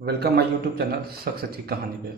Welcome my YouTube channel success की कहानी पे।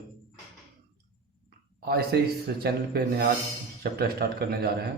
आज से इस चैनल पे नया चैप्टर स्टार्ट करने जा रहे हैं।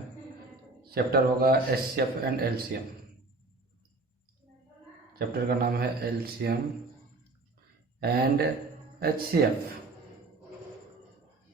चैप्टर होगा एचसीएफ एंड एलसीएम। चैप्टर का नाम है एलसीएम एंड एचसीएफ।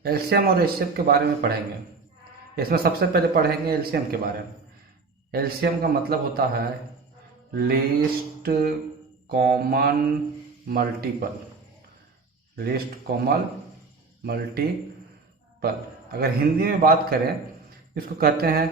एलसीएम और एचसीएफ के बारे में पढ़ेंगे। इसमें सबसे पहले पढ़ेंगे एलसीएम के बारे में। एलसीएम का मतलब होता है least common multiple. Least common multiple अगर हिंदी में बात करें इसको कहते हैं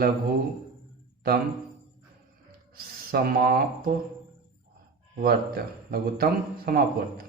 लघुत्तम समापवर्त। लघुत्तम समापवर्त।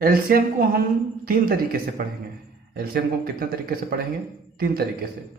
एलसीएम को हम तीन तरीके से पढ़ेंगे। एलसीएम को कितने तरीके से पढ़ेंगे? तीन तरीके से।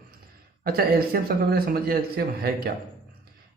अच्छा, एलसीएम सबसे पहले समझिए एलसीएम है क्या।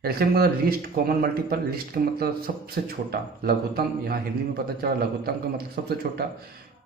एलसीएम का मतलब लीस्ट कॉमन मल्टीपल। लीस्ट का मतलब सबसे छोटा। लघुत्तम यहाँ हिंदी में पता चला, लघुत्तम का मतलब सबसे छोटा।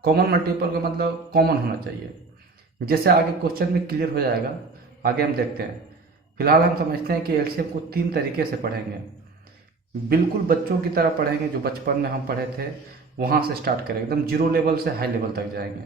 कॉमन मल्टीपल का मतलब कॉमन होना चाहिए। जैसे आगे क्वेश्चन में क्लियर हो जाएगा, आगे हम देखते हैं। फिलहाल हम समझते हैं कि एलसीएम को तीन तरीके से पढ़ेंगे। बिल्कुल बच्चों की तरह पढ़ेंगे, जो बचपन में हम पढ़े थे वहाँ से स्टार्ट करेंगे, एकदम जीरो लेवल से हाई लेवल तक जाएंगे।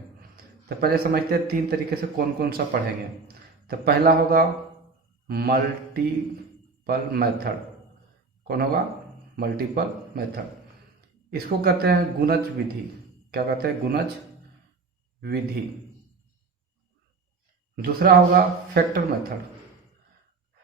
तो पहले समझते हैं तीन तरीके से कौन कौन सा पढ़ेंगे। तो पहला होगा मल्टीपल मेथड। कौन होगा? Multiple method. इसको कहते हैं गुणज विधि। क्या कहते हैं? गुणज विधि। दूसरा होगा फैक्टर मेथड।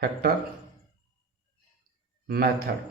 फैक्टर मेथड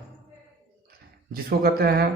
जिसको कहते हैं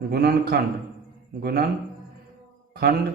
गुणनखंड। गुणनखंड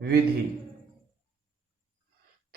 विधि।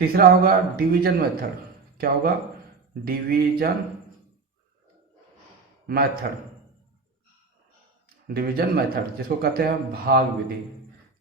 तीसरा होगा डिवीजन मेथड। क्या होगा? Division method. डिवीजन मेथड जिसको कहते हैं भाग विधि।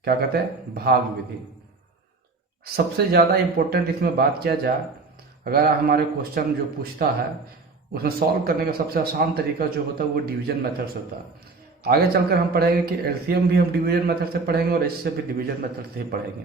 क्या कहते हैं? भाग विधि। सबसे ज़्यादा इम्पोर्टेंट इसमें बात किया जाए, अगर हमारे क्वेश्चन जो पूछता है उसमें सॉल्व करने का सबसे आसान तरीका जो होता है वो डिवीजन मेथड से होता है। आगे चलकर हम पढ़ेंगे कि एलसीएम भी हम डिवीजन मेथड से पढ़ेंगे और एचसीएफ भी डिवीजन मेथड से ही पढ़ेंगे।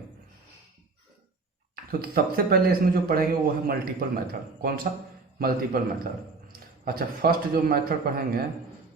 तो सबसे पहले इसमें जो पढ़ेंगे वो है मल्टीपल मेथड। कौन सा? Multiple method. अच्छा, फर्स्ट जो मेथड पढ़ेंगे,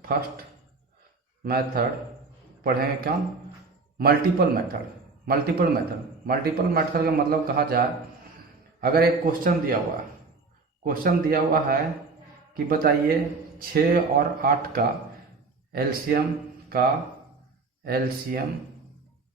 फर्स्ट मेथड पढ़ेंगे क्या? Multiple method. Multiple method. Multiple method का मतलब कहा जाए, अगर एक क्वेश्चन दिया हुआ है, क्वेश्चन दिया हुआ है कि बताइए 6 और 8 का एलसीएम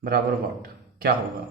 बराबर व्हाट? क्या होगा?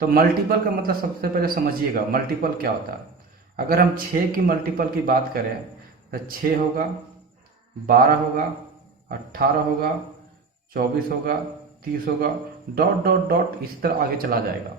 तो मल्टीपल का मतलब सबसे पहले समझिएगा मल्टीपल क्या होता है। अगर हम 6 की मल्टीपल की बात करें तो 6 होगा, 12 होगा, 18 होगा, 24 होगा, 30 होगा, डॉट डॉट डॉट इस तरह आगे चला जाएगा।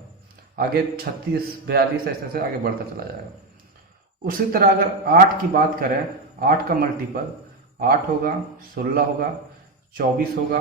आगे 36, 42 ऐसे ऐसे आगे बढ़ता चला जाएगा। उसी तरह अगर 8 की बात करें, 8 का मल्टीपल 8 होगा, 16 होगा, 24 होगा,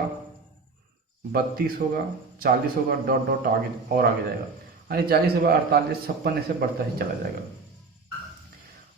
32 होगा, 40 होगा, डॉट डॉट आगे और आगे जाएगा। यानी 40 होगा, 48, 56 ऐसे बढ़ता ही चला जाएगा।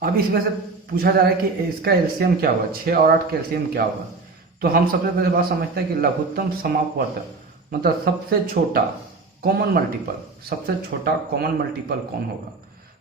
अब इसमें से पूछा जा रहा है कि इसका एलसीएम क्या होगा, 6 और 8 का एलसीएम क्या होगा। तो हम सबसे पहले बात समझते हैं कि लघुत्तम समापवर्त मतलब सबसे छोटा कॉमन मल्टीपल। सबसे छोटा कॉमन मल्टीपल कौन होगा?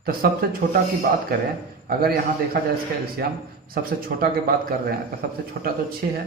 तो सबसे छोटा की बात करें, अगर यहाँ देखा जाए इसका एलसीएम सबसे छोटा की बात कर रहे हैं तो सबसे छोटा तो 6 है।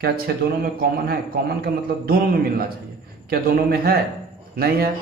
क्या 6 दोनों में कॉमन है? कॉमन का मतलब दोनों में मिलना चाहिए। क्या दोनों में है? नहीं है।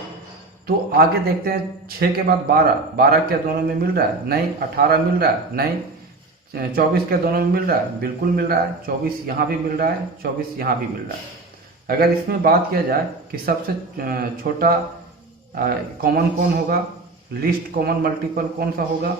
तो आगे देखते हैं 6 के बाद 12। 12 क्या दोनों में मिल रहा है? नहीं। 18 मिल रहा है? नहीं। 24 क्या दोनों में मिल रहा है? बिल्कुल मिल रहा है। 24 यहाँ भी मिल रहा है, 24 यहाँ भी मिल रहा है। अगर इसमें बात किया जाए कि सबसे छोटा कॉमन कौन होगा, लीस्ट कॉमन मल्टीपल कौन सा होगा,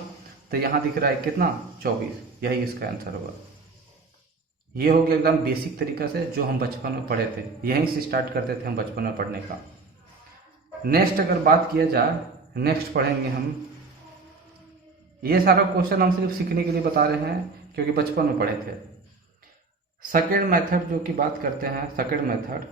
तो यहाँ दिख रहा है कितना? 24। यही इसका आंसर होगा। ये हो गया एकदम बेसिक तरीका से जो हम बचपन में पढ़े थे, यहीं से स्टार्ट करते थे हम बचपन में पढ़ने का। नेक्स्ट अगर बात किया जाए, नेक्स्ट पढ़ेंगे हम। ये सारा क्वेश्चन हम सिर्फ सीखने के लिए बता रहे हैं क्योंकि बचपन में पढ़े थे। सेकेंड मेथड जो कि बात करते हैं, सेकेंड मेथड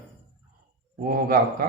वो होगा आपका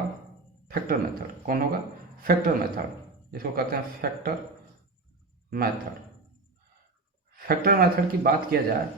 फैक्टर मेथड। कौन होगा? Factor method. इसको कहते हैं फैक्टर मेथड। फैक्टर मेथड की बात किया जाए,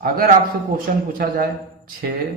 अगर आपसे क्वेश्चन पूछा जाए 6,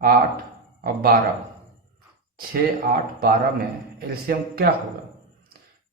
8 और 12, 6, 8, 12 में एलसीएम क्या होगा,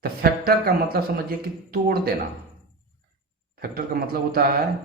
तो फैक्टर का मतलब समझिए कि तोड़ देना। फैक्टर का मतलब होता है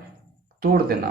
तोड़ देना।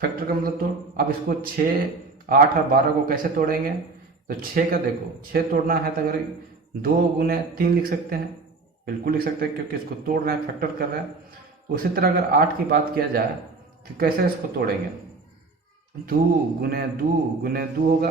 फैक्टर का मतलब तोड़। अब इसको 6, 8 और 12 को कैसे तोड़ेंगे? तो 6 का देखो, 6 तोड़ना है तो अगर 2 गुने 3 लिख सकते हैं, बिल्कुल लिख सकते हैं क्योंकि इसको तोड़ रहे हैं, फैक्टर कर रहे हैं। उसी तरह अगर 8 की बात किया जाए तो कैसे इसको तोड़ेंगे? 2 गुने 2 होगा,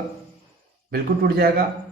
बिल्कुल टूट जाएगा।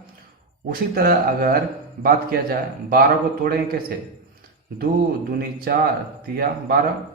उसी तरह अगर बात किया जाए 12 को तोड़ेंगे कैसे? 2 दूनी 4 तिया 12।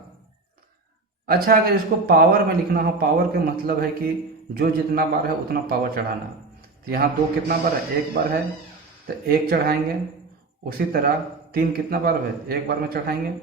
अच्छा, अगर इसको पावर में लिखना हो, पावर का मतलब है कि जो जितना बार है उतना पावर चढ़ाना। तो यहाँ 2 कितना बार है? 1 बार है तो 1 चढ़ाएंगे। उसी तरह 3 कितना बार है? 1 बार में चढ़ाएंगे।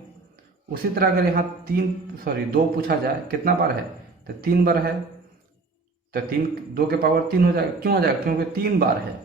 उसी तरह अगर यहाँ 2 पूछा जाए कितना बार है तो 3 बार है, तो 2 के पावर 3 हो जाएगा। क्यों हो जाएगा? क्योंकि 3 बार है।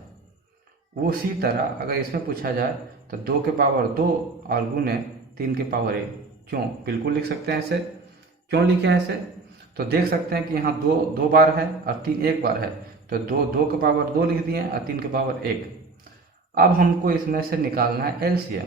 उसी तरह अगर इसमें पूछा जाए तो 2 के पावर 2 और गुने 3 के पावर 1। क्यों? बिल्कुल लिख सकते हैं ऐसे। क्यों लिखे हैं ऐसे? तो देख सकते हैं कि यहाँ 2 बार है और 3 1 बार है, तो 2 के पावर 2 लिख दिए और 3 के पावर 1। अब हमको इसमें से निकालना है एलसीएम।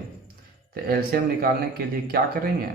तो एलसीएम निकालने के लिए क्या करेंगे?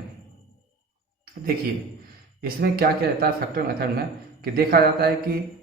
देखिए इसमें क्या किया जाता है फैक्टर मेथड में कि देखा जाता है कि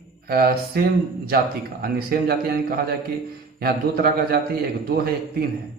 सेम जाति का, यानी सेम जाति यानी कहा जाए कि यहाँ 2 तरह का जाति, एक 2 है एक 3 है।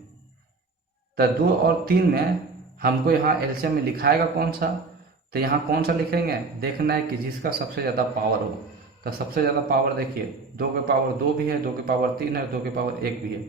तो 2 और 3 में हमको यहाँ एलसीएम में लिखाएगा कौन सा? तो यहाँ कौन सा लिखेंगे? देखना है कि जिसका सबसे ज़्यादा पावर हो। तो सबसे ज़्यादा पावर देखिए 2 के पावर 2 भी है, 2 के पावर 3 है, 2 के पावर 1 भी है।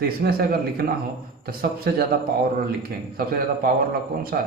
तो इसमें से अगर लिखना हो तो सबसे ज़्यादा पावर वाला लिखेंगे। सबसे ज़्यादा पावर वाला कौन सा?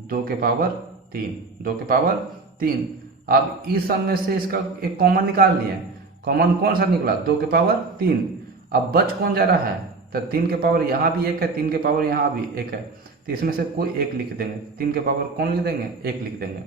2 के पावर 3, 2 के पावर 3। अब इस सब में से इसका एक कॉमन निकाल लिए। कॉमन कौन सा निकला? 2 के पावर 3। अब बच कौन जा रहा है? तो 3 के पावर यहाँ भी 1 है, 3 के पावर यहाँ भी 1 है, तो इसमें से कोई 1 लिख देंगे। 3 के पावर कौन लिख देंगे? 1 लिख देंगे।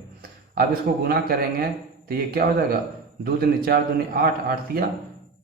अब इसको गुना करेंगे तो ये क्या हो जाएगा? 2 दूनी 4 दूनी 8, 8 तिया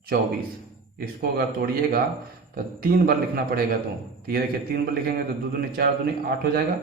24। इसको अगर तोड़िएगा तो 3 बार लिखना पड़ेगा। तो ये देखिए 3 बार लिखेंगे तो 2 दूनी 4 दूनी 8 हो जाएगा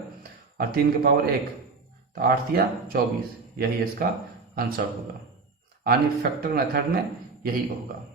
और 3 के पावर 1, तो 8 तिया 24। यही इसका आंसर होगा, यानी फैक्टर मेथड में यही होगा।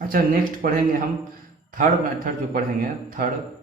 अच्छा, नेक्स्ट पढ़ेंगे हम थर्ड मेथड। जो पढ़ेंगे थर्ड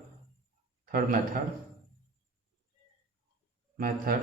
मेथड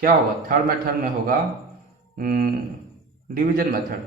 क्या होगा? थर्ड मेथड में होगा डिवीजन मेथड।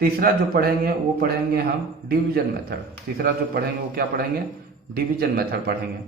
तीसरा जो पढ़ेंगे वो पढ़ेंगे हम डिवीजन मेथड। तीसरा जो पढ़ेंगे वो क्या पढ़ेंगे? डिवीजन मेथड पढ़ेंगे।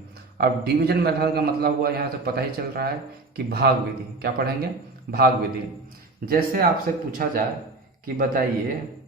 अब डिवीजन मेथड का मतलब हुआ, यहाँ से पता ही चल रहा है कि भाग विधि। क्या पढ़ेंगे? भाग विधि। जैसे आपसे पूछा जाए कि बताइए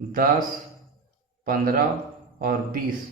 10, 15 और 20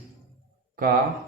का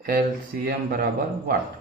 एलसीएम बराबर व्हाट?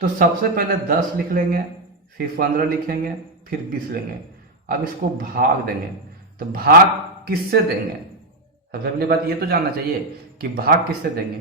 तो सबसे पहले 10 लिख लेंगे, फिर 15 लिखेंगे, फिर 20 लेंगे। अब इसको भाग देंगे, तो भाग किससे देंगे? सबसे पहली बात ये तो जानना चाहिए कि भाग किससे देंगे।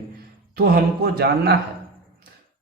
तो हमको जानना है,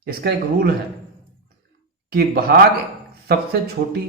इसका एक रूल है कि भाग सबसे छोटी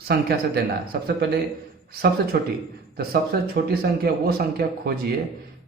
संख्या से देना है। सबसे पहले सबसे छोटी, तो सबसे छोटी संख्या वो संख्या खोजिए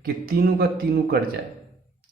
कि तीनों का तीनों कट जाए।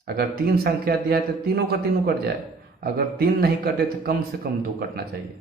अगर 3 संख्या दिया है तो तीनों का तीनों कट जाए। अगर 3 नहीं कटे तो कम से कम 2 कटना चाहिए।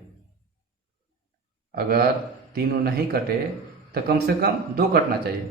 अगर तीनों नहीं कटे तो कम से कम 2 कटना चाहिए।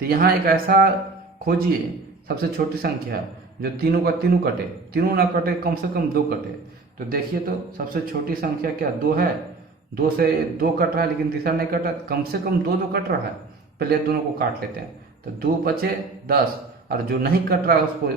तो यहाँ एक ऐसा खोजिए सबसे छोटी संख्या जो तीनों का तीनों कटे, तीनों ना कटे, कम से कम 2 कटे। तो देखिए तो सबसे छोटी संख्या क्या? 2 है। 2 से 2 कट रहा है लेकिन तीसरा नहीं कटा, कम से कम 2 कट रहा है। पहले दोनों को काट लेते हैं, तो 2 बचे 10, और जो नहीं कट रहा है उसको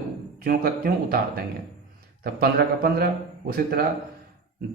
ज्यों का त्यों उतार देंगे। तो 15 का 15। उसी तरह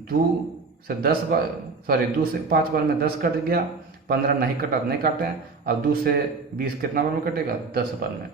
2 से 5 बार में 10 कट गया, 15 नहीं कटा तो नहीं काटे। अब 2 से 20 कितना बार में कटेगा? 10 बार में।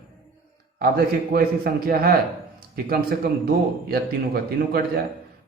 आप देखिए कोई ऐसी संख्या है कि कम से कम 2 या तीनों का तीनों कट जाए,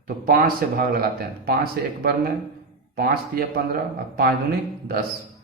तो 5 से भाग लगाते हैं। 5 से एक बार में 5 तिया 15 और 5 दूनी 10।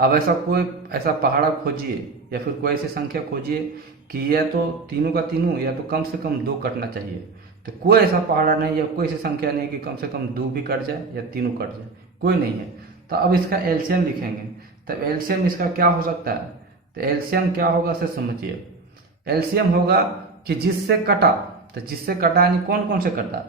अब ऐसा पहाड़ा खोजिए या फिर कोई ऐसी संख्या खोजिए कि या तो तीनों का तीनों या तो कम से कम 2 कटना चाहिए। तो कोई ऐसा पहाड़ा नहीं या कोई ऐसी संख्या नहीं कि कम से कम 2 भी कट जाए या तीनों कट जाए, कोई नहीं है। तो अब इसका एलसीएम लिखेंगे। तब एलसीएम इसका क्या हो सकता है? तो एलसीएम क्या होगा से समझिए। एलसीएम होगा कि जिससे कटा, तो जिससे कटा यानी कौन कौन से कटा?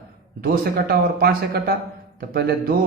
2 से कटा और 5 से कटा, तो पहले 2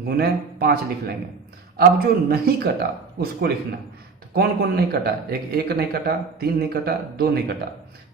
गुने 5 लिख लेंगे। अब जो नहीं कटा उसको लिखना, तो कौन कौन नहीं कटा, एक नहीं कटा, 3 नहीं कटा, 2 नहीं कटा।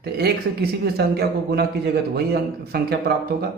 तो एक से किसी भी संख्या को गुना कीजिएगा तो वही संख्या प्राप्त होगा।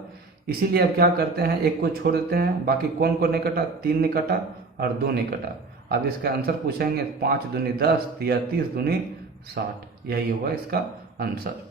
इसीलिए अब क्या करते हैं, एक को छोड़ देते हैं, बाकी कौन कौन नहीं कटा, 3 नहीं कटा और 2 नहीं कटा। अब इसका आंसर पूछेंगे 5 दूनी 10 या 30 दूनी 60, यही होगा इसका आंसर।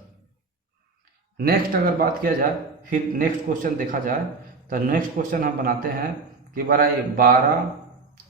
नेक्स्ट अगर बात किया जाए, फिर नेक्स्ट क्वेश्चन देखा जाए, तो नेक्स्ट क्वेश्चन हम बनाते हैं कि बराबर 12,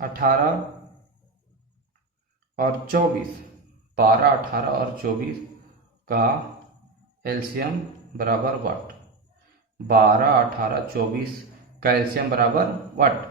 18 और 24, 12, 18 और 24 का एलसीएम बराबर व्हाट। 12, 18, 24 का एलसीएम बराबर व्हाट।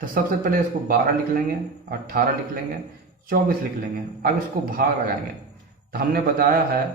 तो सबसे पहले इसको 12 लिख लेंगे, 18 लिख लेंगे, 24 लिख लेंगे। अब इसको भाग लगाएंगे। तो हमने बताया है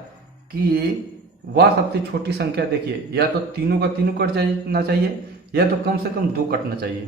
कि वह सबसे छोटी संख्या, देखिए या तो तीनों का तीनों कट जाना चाहिए या तो कम से कम 2 कटना चाहिए।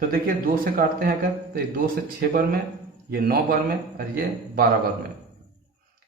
तो देखिए 2 से काटते हैं अगर, तो 2 से 6 बार में, ये 9 बार में और ये 12 बार में।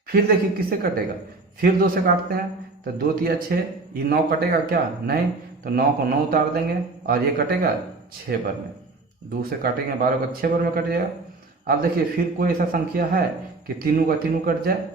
फिर देखिए किससे कटेगा, फिर 2 से काटते हैं तो 2 तिया 6, ये 9 कटेगा क्या, नहीं, तो 9 को 9 उतार देंगे और ये कटेगा 6 बार में। 2 से काटेंगे 12 का 6 बार में कट जाएगा। अब देखिए फिर कोई ऐसा संख्या है कि तीनों का तीनों कट जाए,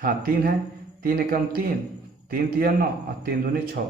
हाँ 3 है, 3 एकम 3, 3 तिया 9 और 3 दूनी 6।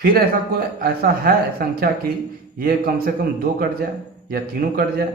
फिर ऐसा कोई ऐसा है संख्या कि ये कम से कम 2 कट जाए या तीनों कट जाए,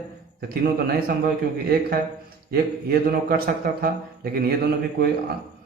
तो तीनों तो नहीं संभव है क्योंकि एक है, एक ये दोनों कट सकता था, लेकिन ये दोनों भी कोई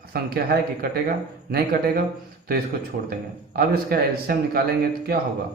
संख्या है कि कटेगा, नहीं कटेगा, तो इसको छोड़ देंगे। अब इसका एलसीएम निकालेंगे तो क्या होगा,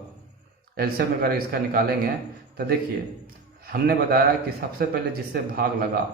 एलसीएम अगर इसका निकालेंगे तो देखिए हमने बताया कि सबसे पहले जिससे भाग लगा,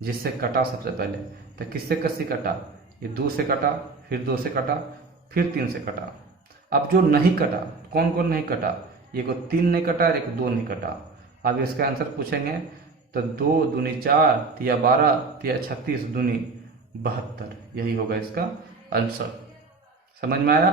जिससे कटा सबसे पहले, तो किससे कसी कटा, ये 2 से कटा, फिर 2 से कटा, फिर 3 से कटा। अब जो नहीं कटा, कौन कौन नहीं कटा, ये को 3 नहीं कटा और एक 2 नहीं कटा। अब इसका आंसर पूछेंगे तो 2 दूनी 4, तिया 12, तिया 36 दूनी 72, यही होगा इसका आंसर। समझ में आया।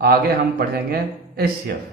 आगे हम पढ़ेंगे एचसीएफ।